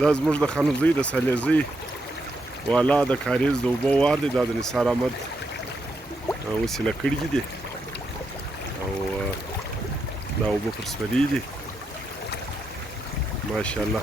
دا زموږ د خانوزۍ د سالیزۍ والا د کاریز د اوبو وار دی. دا د نثار احمد وسیله کړي دي او دا اوبه پر سپرې دي. ماشاءالله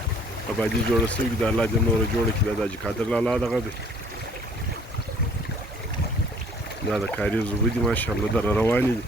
آبادي جوړه سوې ده. الله دې نوره جوړه کړي. دا د حاجي قادر لالا دغه دی. دا د کاریز اوبه دي. ماشاءالله در روانې دي.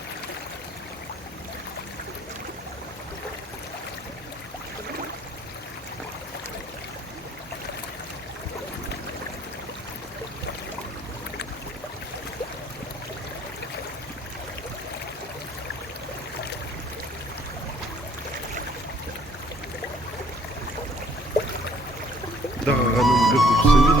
دغه غنم ګرد شوي دي.